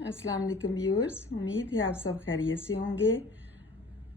अस्सलाम वालेकुम व्यूअर्स, उम्मीद है आप सब खैरियत से होंगे।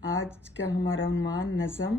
आज का हमारा उन्वान नज़म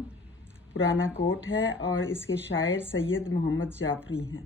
पुराना कोट है और इसके शायर सैयद मोहम्मद जाफरी हैं।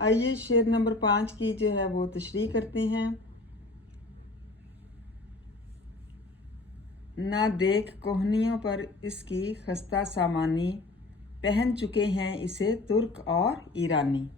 आइए शेर नंबर 5 की जो है वो तशरीह करते हैं। ना देख कोहनियों पर इसकी खस्ता सामानी, पहन चुके हैं इसे तुर्क और ईरानी।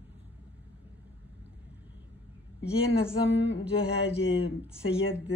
ये नज़म जो है ये सैयद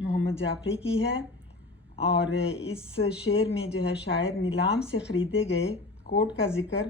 मोहम्मद जाफरी की है और इस शेर में जो है शायर नीलाम से ख़रीदे गए कोट का ज़िक्र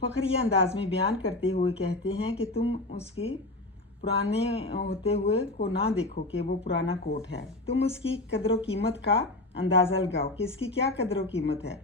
फ़ख्रिया अंदाज में बयान करते हुए कहते हैं कि तुम उसकी पुराने होते हुए को ना देखो कि वो पुराना कोट है, तुम उसकी कदर व कीमत का अंदाज़ा लगाओ कि इसकी क्या कदर व कीमत है।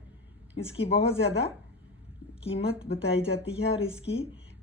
इसकी बहुत ज़्यादा कीमत बताई जाती है और इसकी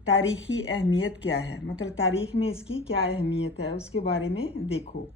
तारीख़ी अहमियत क्या है, मतलब तारीख़ में इसकी क्या अहमियत है उसके बारे में देखो।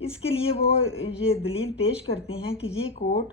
इसके लिए वो ये दलील पेश करते हैं कि ये कोट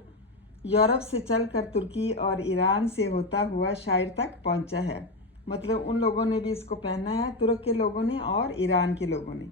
यूरोप से चलकर तुर्की और ईरान से होता हुआ शायर तक पहुंचा है, मतलब उन लोगों ने भी इसको पहना है, तुर्क के लोगों ने और ईरान के लोगों ने।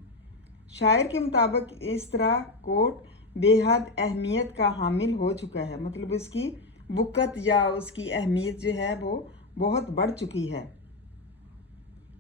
शायर के मुताबिक इस तरह कोट बेहद अहमियत का हामिल हो चुका है, मतलब इसकी वक़्त या उसकी अहमियत जो है वो बहुत बढ़ चुकी है,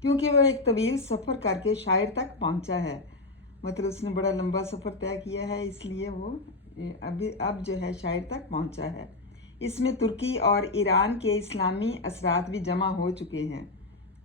क्योंकि वह एक तवील सफ़र करके शायर तक पहुंचा है, मतलब उसने बड़ा लंबा सफ़र तय किया है, इसलिए वो अब जो है शायर तक पहुंचा है। इसमें तुर्की और ईरान के इस्लामी असरात भी जमा हो चुके हैं,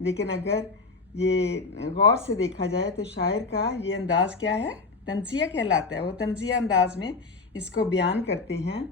लेकिन अगर ये गौर से देखा जाए तो शायर का ये अंदाज़ क्या है, तंज़िया कहलाता है। वो तंज़िया अंदाज में इसको बयान करते हैं।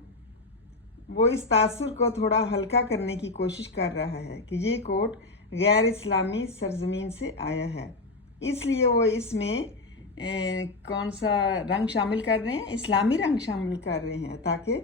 वो इस तासुर को थोड़ा हल्का करने की कोशिश कर रहा है कि ये कोट गैर इस्लामी सरजमीन से आया है, इसलिए वो इसमें कौन सा रंग शामिल कर रहे हैं, इस्लामी रंग शामिल कर रहे हैं, ताकि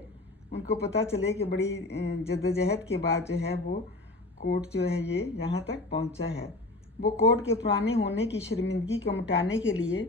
उनको पता चले कि बड़ी जद्दोजहद के बाद जो है वो कोट जो है ये यहाँ तक पहुँचा है। वो कोट के पुराने होने की शर्मिंदगी को मिटाने के लिए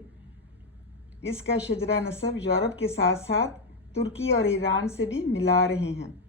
इसका शजरा नसब यूरोप के साथ साथ तुर्की और ईरान से भी मिला रहे हैं।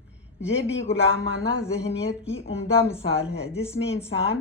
ये भी गुलामाना जहनीत की उम्दा मिसाल है, जिसमें इंसान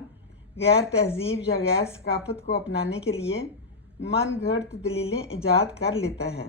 गैर तहजीब या गैर सकाफत को अपनाने के लिए मन घड़त दलीलें ईजाद कर लेता है,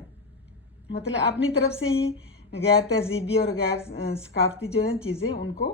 मतलब अपनी तरफ से ही गैर तहजीबी और गैर सकाफती जो है चीज़ें उनको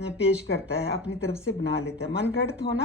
पेश करता है, अपनी तरफ से बना लेता है। मन घड़त होना,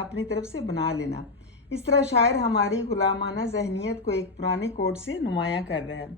अपनी तरफ से बना लेना। इस तरह शायर हमारी गुलामाना जहनीत को एक पुराने कोड से नुमायाँ कर रहा है,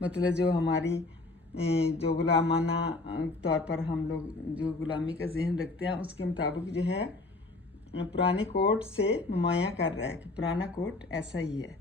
मतलब जो हमारी जो गुलामाना तौर पर हम लोग जो गुलामी का जहन रखते हैं उसके मुताबिक जो है पुराने कोट से नुमायाँ कर रहा है कि पुराना कोट ऐसा ही है।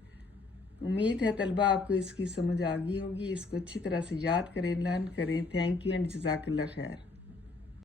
उम्मीद है तलबा आपको इसकी समझ आ गई होगी। इसको अच्छी तरह से याद करें, लर्न करें। थैंक यू एंड जज़ाकल्लाह खैर।